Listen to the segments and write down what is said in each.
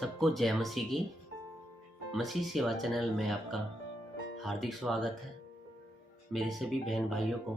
सबको जय मसीह की। मसीह सेवा चैनल में आपका हार्दिक स्वागत है। मेरे सभी बहन भाइयों को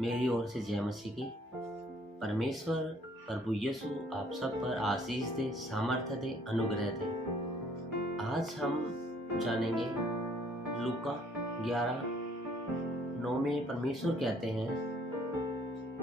मेरी ओर से जय मसीह की। परमेश्वर प्रभु यीशु आप सब पर आशीष दे, सामर्थ्य दे, अनुग्रह दे। आज हम जानेंगे लूका 11:9 में परमेश्वर कहते हैं,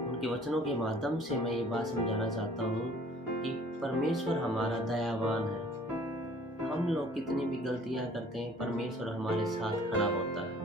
उनके वचनों के माध्यम से मैं ये बात समझाना चाहता हूँ कि परमेश्वर हमारा दयावान है। हम लोग कितनी भी गलतियां करते हैं, परमेश्वर हमारे साथ खड़ा होता है।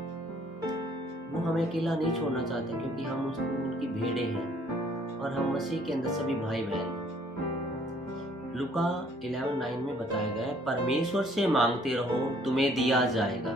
वो हमें अकेला नहीं छोड़ना चाहते, क्योंकि हम उनकी भेड़ें हैं और हम मसीह के अंदर सभी भाई बहन हैं। लूका 11:9 में बताया गया है, परमेश्वर से मांगते रहो तुम्हें दिया जाएगा,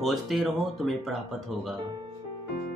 खोजते रहो तुम्हें प्राप्त होगा,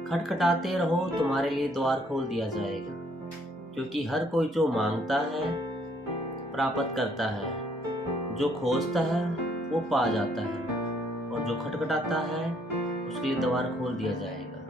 खटखटाते रहो तुम्हारे लिए द्वार खोल दिया जाएगा। क्योंकि हर कोई जो मांगता है प्राप्त करता है, जो खोजता है वो पा जाता है, और जो खटखटाता है उसके लिए द्वार खोल दिया जाएगा।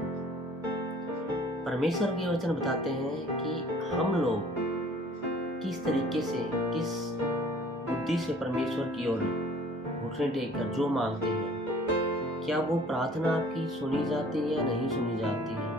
परमेश्वर के वचन बताते हैं कि हम लोग किस तरीके से, किस बुद्धि से परमेश्वर की ओर घुटने टेककर जो मांगते हैं, क्या वो प्रार्थना आपकी सुनी जाती है या नहीं सुनी जाती है।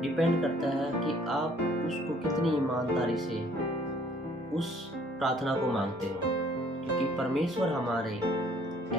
डिपेंड करता है कि आप उसको कितनी ईमानदारी से उस प्रार्थना को मांगते हो। क्योंकि परमेश्वर हमारे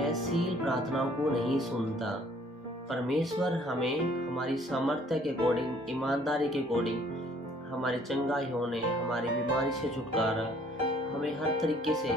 अश्लील प्रार्थनाओं को नहीं सुनता। परमेश्वर हमें हमारी सामर्थ्य के अकॉर्डिंग, ईमानदारी के अकॉर्डिंग, हमारे चंगाई होने, हमारी बीमारी से छुटकारा, हमें हर तरीके से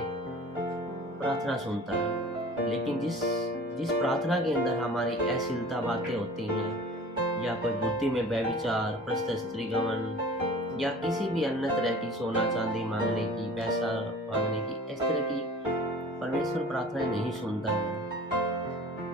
प्रार्थना सुनता है। लेकिन जिस प्रार्थना के अंदर हमारी अश्लीलता बातें होती हैं, या कोई बुद्धि में व्यभिचार, प्रस्त स्त्री गमन, या किसी भी अन्य तरह की सोना चांदी मांगने की, पैसा मांगने की, इस तरह की परमेश्वर प्रार्थनाएं नहीं सुनता है।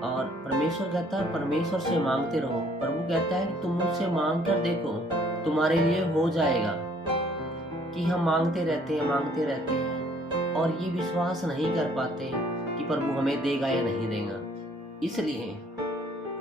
और परमेश्वर कहता है परमेश्वर से मांगते रहो। प्रभु कहता है कि तुम मुझसे मांग कर देखो, तुम्हारे लिए हो जाएगा। कि हम मांगते रहते हैं और ये विश्वास नहीं कर पाते कि प्रभु हमें देगा या नहीं देगा। इसलिए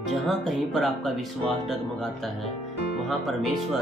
जहाँ कहीं पर आपका विश्वास डगमगाता है, वहाँ परमेश्वर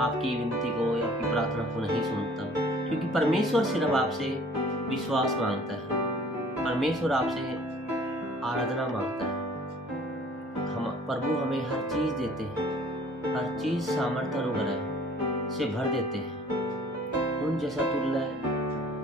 आपकी विनती को या आपकी प्रार्थना को नहीं सुनता। क्योंकि परमेश्वर सिर्फ आपसे विश्वास मांगता है, परमेश्वर आपसे आराधना मांगता है। प्रभु हमें हर चीज देते हैं, हर चीज सामर्थ्य अनुग्रह से भर देते हैं। उन जैसा तुल्य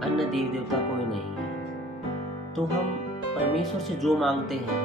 अन्य देव देवता कोई नहीं है। तो हम परमेश्वर से जो मांगते हैं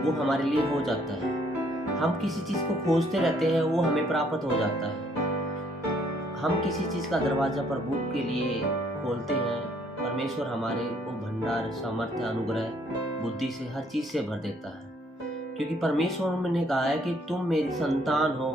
वो हमारे लिए हो जाता है। हम किसी चीज को खोजते रहते हैं, वो हमें प्राप्त हो जाता है। हम किसी चीज का दरवाजा प्रभु के लिए खोलते हैं, परमेश्वर हमारे को भंडार, सामर्थ्य, अनुग्रह, बुद्धि से, हर चीज से भर देता है। क्योंकि परमेश्वर ने कहा है कि तुम मेरी संतान हो,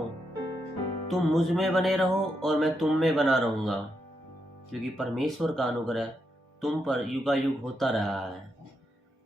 तुम मुझ में बने रहो और मैं तुम में बना रहूंगा। क्योंकि परमेश्वर का अनुग्रह तुम पर युगायुग होता रहा है।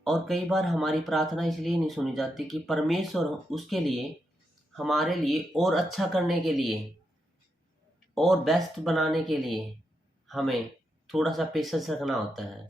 और कई बार हमारी प्रार्थना इसलिए नहीं सुनी जाती कि परमेश्वर उसके लिए, हमारे लिए और अच्छा करने के लिए और बेस्ट बनाने के लिए हमें थोड़ा सा पेशेंस रखना होता है।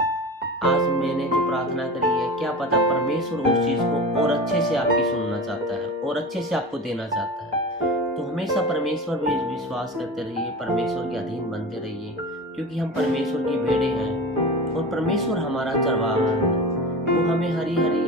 आज मैंने जो प्रार्थना करी है, क्या पता परमेश्वर उस चीज़ को और अच्छे से आपकी सुनना चाहता है और अच्छे से आपको देना चाहता है। तो हमेशा परमेश्वर में विश्वास करते रहिए, परमेश्वर के अधीन बनते रहिए। क्योंकि हम परमेश्वर की भेड़ें हैं और परमेश्वर हमारा चरवाहा है। वो हमें हरी हरी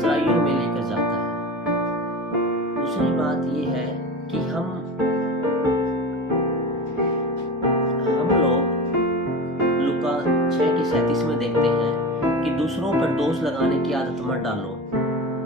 चराइयों में लेकर जाता है। दूसरी बात ये है कि हम लोग लूका 6:37 में देखते हैं कि दूसरों पर दोष लगाने की आदत मत डालो।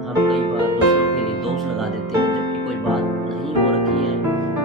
हम कई बार दूसरों के लिए दोष लगा देते हैं, जबकि कोई बात नहीं हो रखी है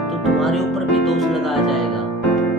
तो तुम्हारे ऊपर भी दोष लगाया जाएगा।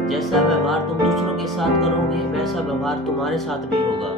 जैसा व्यवहार तुम दूसरों के साथ करोगे, वैसा व्यवहार तुम्हारे साथ भी होगा।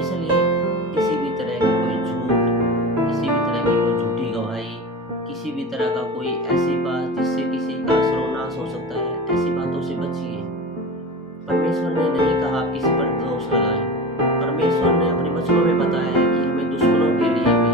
इसलिए किसी भी तरह की कोई झूठ, किसी भी तरह की कोई झूठी गवाही, किसी भी तरह का कोई ऐसी बात जिससे किसी का सर्वनाश हो सकता है, ऐसी बातों से बचिए। परमेश्वर ने नहीं कहा आप किसी पर दोष लगाएं। परमेश्वर ने अपने वचनों में बताया है कि हमें दुश्मनों के लिए भी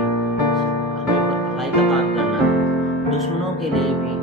हमें भलाई का काम करना है, दुश्मनों के लिए भी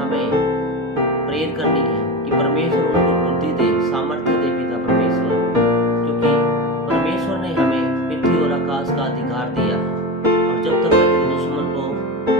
हमें प्रेयर करनी है कि परमेश्वर उनको बुद्धि दे, सामर्थ्य दे पिता परमेश्वर। क्योंकि परमेश्वर ने हमें पृथ्वी और आकाश का अधिकार दिया है, और जब तक दुश्मन को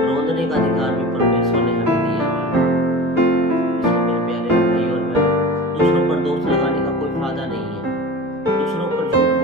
रोंदने का अधिकार भी परमेश्वर ने हमें दिया है। इसलिए मेरे प्यारे भाई और बहन, दूसरों पर दोष लगाने का कोई फायदा नहीं है। दूसरों पर झूठ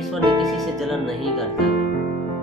परमेश्वर ने किसी से जलन नहीं करता है,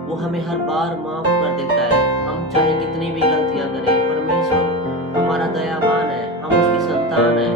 वो हमें हर बार माफ कर देता है। हम चाहे कितनी भी गलतियां करें, परमेश्वर हमारा दयावान है, हम उसकी संतान है।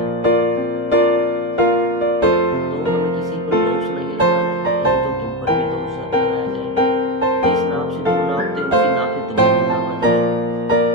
तो हमें किसी पर दोष नहीं लगाना है, नहीं तो तुम पर भी दोष लगाया जाएगा। जिस नाप से तुम नापते उसी नाप से तुम्हें भी नापा जाएगा।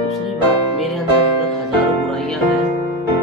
दूसरी बात, मेरे अंदर अगर हजारों बुराइयां हैं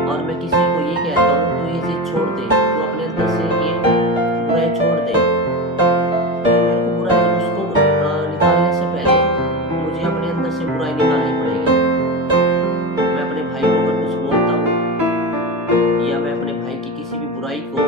और मैं किसी को ये कहता हूँ तू ये चीज छोड़ दे, तू अपने अंदर से ये बुराई छोड़ दे, से बुराई निकालनी पड़ेगी। मैं अपने भाई को अगर कुछ बोलता हूँ या मैं अपने भाई की किसी भी बुराई को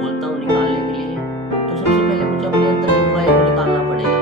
बोलता हूँ निकालने के लिए, तो सबसे पहले मुझे अपने अंदर की बुराई को निकालना पड़ेगा।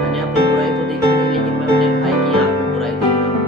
मैंने अपनी बुराई तो देखी नहीं, लेकिन मैं अपने भाई की आंख में बुराई देख रहा हूँ।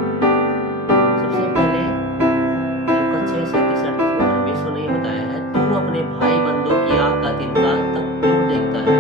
सबसे पहले लूका 6:37 में परमेश्वर ने बताया है, तू अपने भाई बंदों की आंख का तिनका तक क्यों देखता है,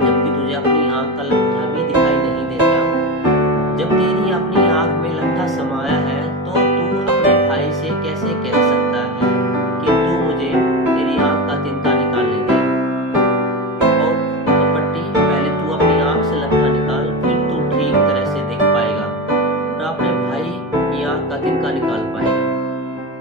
जबकि तुझे अपनी आंख का लट्ठा भी दिखाई नहीं देता। जब तेरी अपनी आंख में लट्ठा समाया है तो तू अपने भाई से कैसे कह सकता है कि तू मुझे तेरी आंख का तिनका निकालने दे। और कपटी, पहले तू अपनी आंख से लट्ठा निकाल, फिर तू ठीक तरह से देख पाएगा और अपने भाई की आंख का तिनका निकाल पाएगा।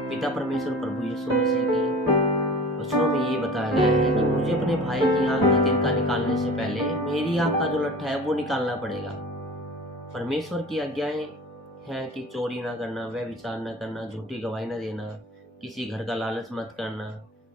पिता परमेश्वर प्रभु यीशु मसीह की वचनों में ये बताया गया है कि मुझे अपने भाई की आंख का तिनका निकालने से पहले मेरी आंख का जो लट्ठा है वो निकालना पड़ेगा। परमेश्वर की आज्ञाएं हैं कि चोरी ना करना, व्यभिचार ना करना, झूठी गवाही ना देना, किसी घर का लालच मत करना,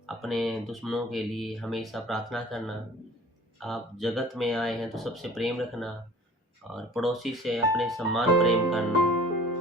अपने दुश्मनों के लिए हमेशा प्रार्थना करना, आप जगत में आए हैं तो सबसे प्रेम रखना और पड़ोसी से अपने सम्मान प्रेम करना।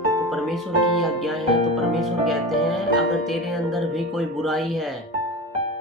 तो परमेश्वर की आज्ञाएं हैं। तो परमेश्वर कहते हैं अगर तेरे अंदर भी कोई बुराई है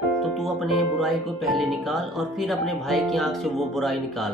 तो तू अपने बुराई को पहले निकाल और फिर अपने भाई की आंख से वो बुराई निकाल।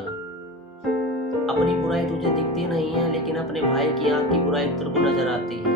अपनी बुराई तुझे दिखती नहीं है, लेकिन अपने भाई की आंख की बुराई तेरे को नजर आती है।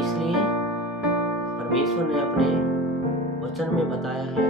इसलिए परमेश्वर ने अपने वचन में बताया है,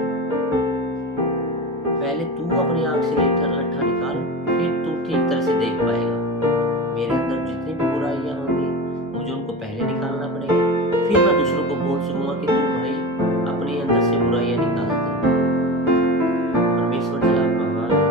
पहले तू अपनी आंख से लट्ठा निकाल, फिर तू ठीक तरह से देख पाएगा। मेरे अंदर जितनी भी बुराइयां होंगी मुझे उनको पहले निकालना पड़ेगा, फिर मैं दूसरों को बोल सकूंगा कि तू भाई अपने अंदर से बुराइयां निकाल दे। परमेश्वर जी आप महान हैं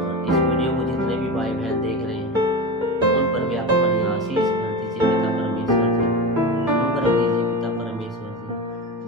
और इस वीडियो को जितने भी भाई बहन देख रहे हैं उन पर भी आप अपनी आशीष भर दीजिए पिता परमेश्वर जी, अनुग्रह दीजिए पिता परमेश्वर जी।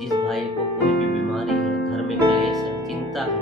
जिस भाई को कोई भी बीमारी है, घर में क्लेश है, चिंता है,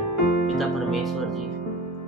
पिता परमेश्वर जी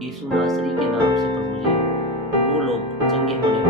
यीशु नासरी के नाम से प्रभु जी वो लोग चंगे होने